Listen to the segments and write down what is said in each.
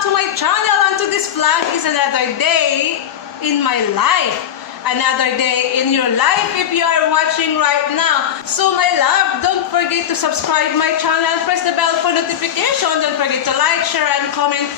back to my channel, and to this vlog is another day in my life. Another day in your life if you are watching right now. So my love, don't forget to subscribe my channel, press the bell for notification, don't forget to like, share and comment.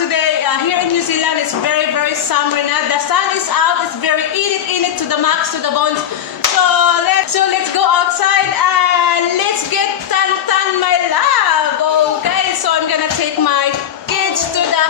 Today here in New Zealand it's very summer na. The sun is out, it's very init to the max, to the bones. So let's go outside and let's get tan my love. Okay, so I'm gonna take my kids to the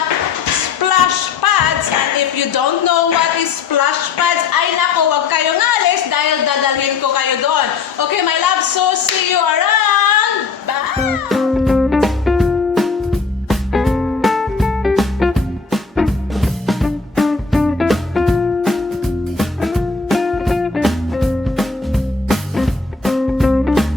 splash pads, and if you don't know what is splash pads, ay nako, wag kayong alis dahil dadalhin ko kayo doon. Okay my love, so see you around. Bye!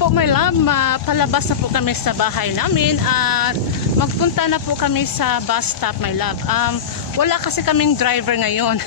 Po my love, palabas na po kami sa bahay namin at magpunta na po kami sa bus stop my love. Wala kasi kaming driver ngayon.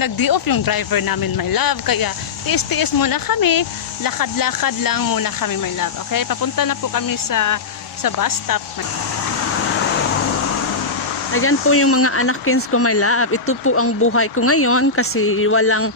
Nag-day off yung driver namin my love, kaya tiis-tiis muna kami, lakad-lakad lang muna kami my love. Okay, papunta na po kami sa bus stop. Ayan po yung mga anakins ko my love. Ito po ang buhay ko ngayon kasi walang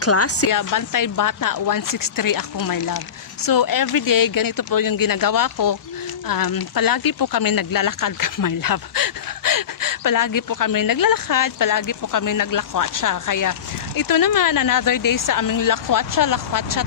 class. Bantay bata 163 ako my love. So everyday ganito po yung ginagawa ko. Palagi po kami naglalakad my love. Palagi po kami naglalakad, palagi po kami naglakwatsa. Kaya ito naman another day sa aming lakwatsa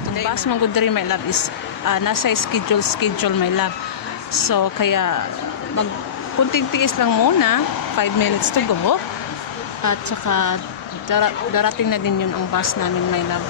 today. Bas magudri my love is nasa schedule my love. So kaya kunting tiis lang muna, 5 minutes to go. At saka darating na din yun ang bus namin my love.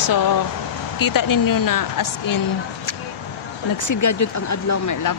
So kita ninyo na as in nagsigadyod ang adlaw my love.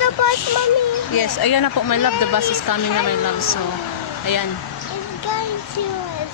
The bus, mommy. Yes, ayan na po my love, the bus is coming na my love. So ayan. It's going to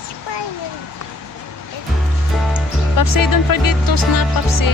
spring. Papsi, don't forget to snap Papsi.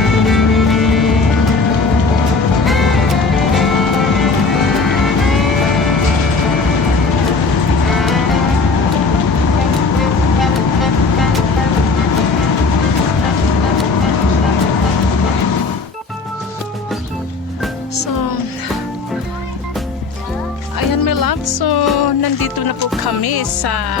So, nandito na po kami sa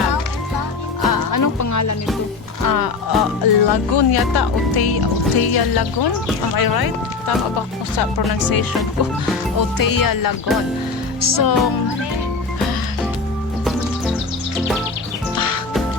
anong pangalan nito? Lagoon yata, Aotea Lagoon. Am I right? Tama ba ako sa pronunciation ko? Aotea Lagoon. So,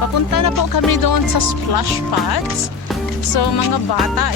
papunta na po kami doon sa splash pads. So, mga bata,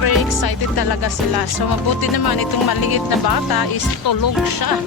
very excited talaga sila. So, mabuti naman itong maliit na bata is tulog siya.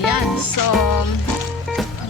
Ayan, so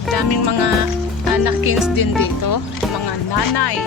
daming mga anakins din dito, mga nanay,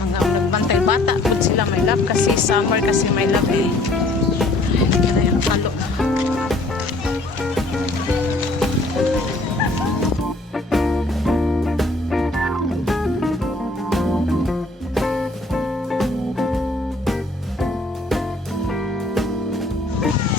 mga nagbantay bata po sila my love kasi summer kasi my love eh. Ayan, halo.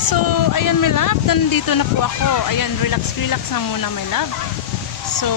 So, ayan my love, nandito na po ako. Ayan, relax na muna my love. So,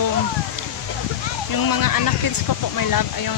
yung mga anak kids ko po my love, ayun,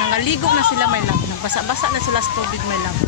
nangaligo na sila my love. Nagbasa-basa na sila sa tubig my love.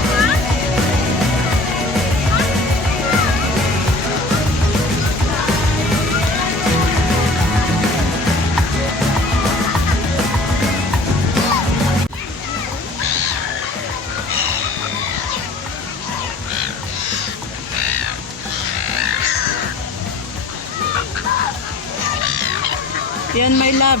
Yan, my love.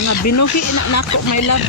Mga binuhi na nako, my love.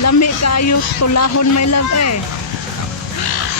Lami kayo, tulahon, my love eh.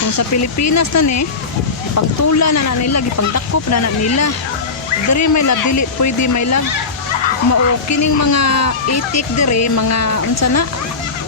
Kung sa Pilipinas na ni, pagtula na nila, gipangdakop na nila. Diri, my love, dili pwede, my love. Mao kining mga itik diri, mga unsa na?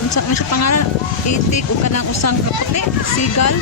Unsa pangalan? Itik o kanang usang kaputi, sigal.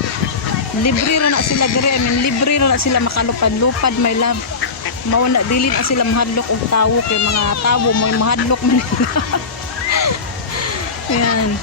Libre ra na sila diri. I mean, libre ra na sila makalupad-lupad, my love. Mao na dili na sila mahadlok og tawo kay mga tawo mo mahadlok man nila. Yan.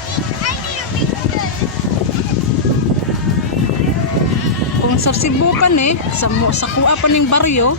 Kung sa Cebu pa ni, sa kuha pa ning baryo,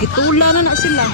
gitula na sila.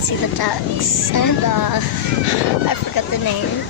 See the ducks, and I forgot the name,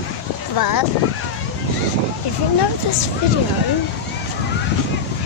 but if you know this video,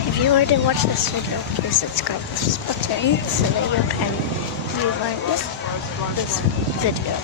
if you were to watch this video, please subscribe to this button so that you can miss this video.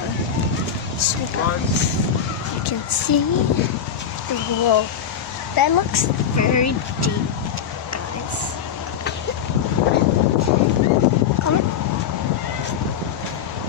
So guys, you can see the wall. That looks very deep, guys. Comment.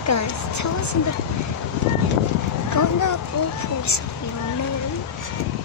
Guys, tell us in the please if you know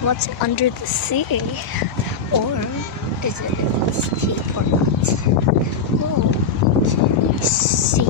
what's under the sea, or is it deep or not? Oh, can you see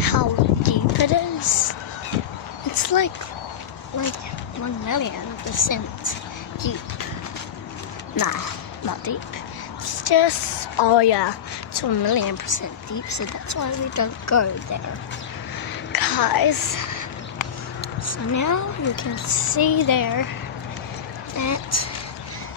how deep it is? It's like 1,000,000% deep. Nah, not deep. It's just, oh yeah, it's 1,000,000% deep, so that's why we don't go there. Guys, so now you can see there that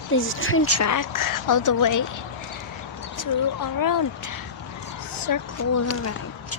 there's a train track all the way to around, circle around.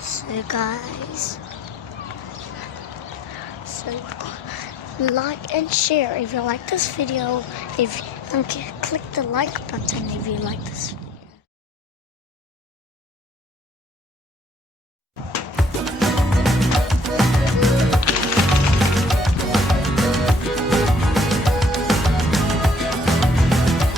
So guys, so like and share if you like this video, and click the like button if you like this video.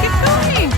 Keep going.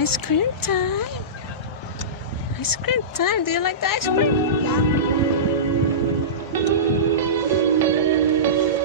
Ice cream time. Ice cream time. Do you like the ice cream?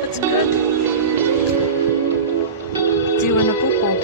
That's good. Do you wanna poopoo?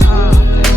Ah, okay.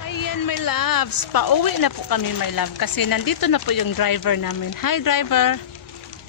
Ayan, my loves. Pauwi na po kami, my love. Kasi nandito na po yung driver namin. Hi, driver.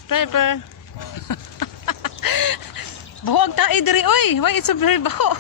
Driver. Buhog tayo diri. Uy, why it's so very baho?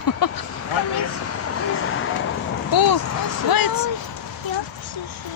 Oh, what?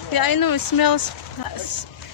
Yeah, I know. It smells.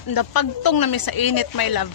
Napagtong namin sa init, my love.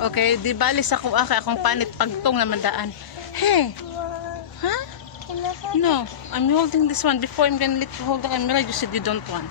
Okay, di bali sa akong panit pagtong naman daan. Hey! Huh? No, I'm holding this one. Before I'm gonna let you hold the camera, you said you don't want.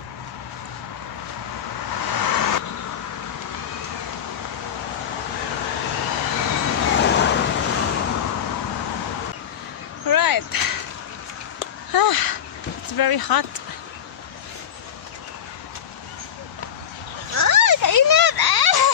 Right. Ah, it's very hot. Ah, kainit! Ah!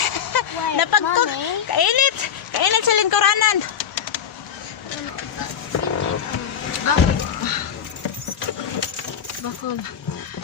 Napagtog. Mommy? Kainit! Kainit sa lingkuranan.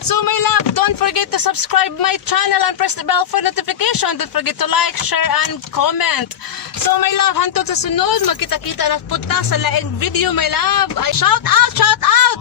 So my love, don't forget to subscribe my channel and press the bell for notification. Don't forget to like, share, and comment. So my love, hantod sa sunod, magkita-kita na punta sa laing video, my love. Ay, shout out, shout out!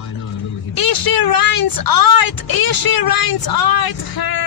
Ishi Ryan's Art! Ishi Ryan's Art! Her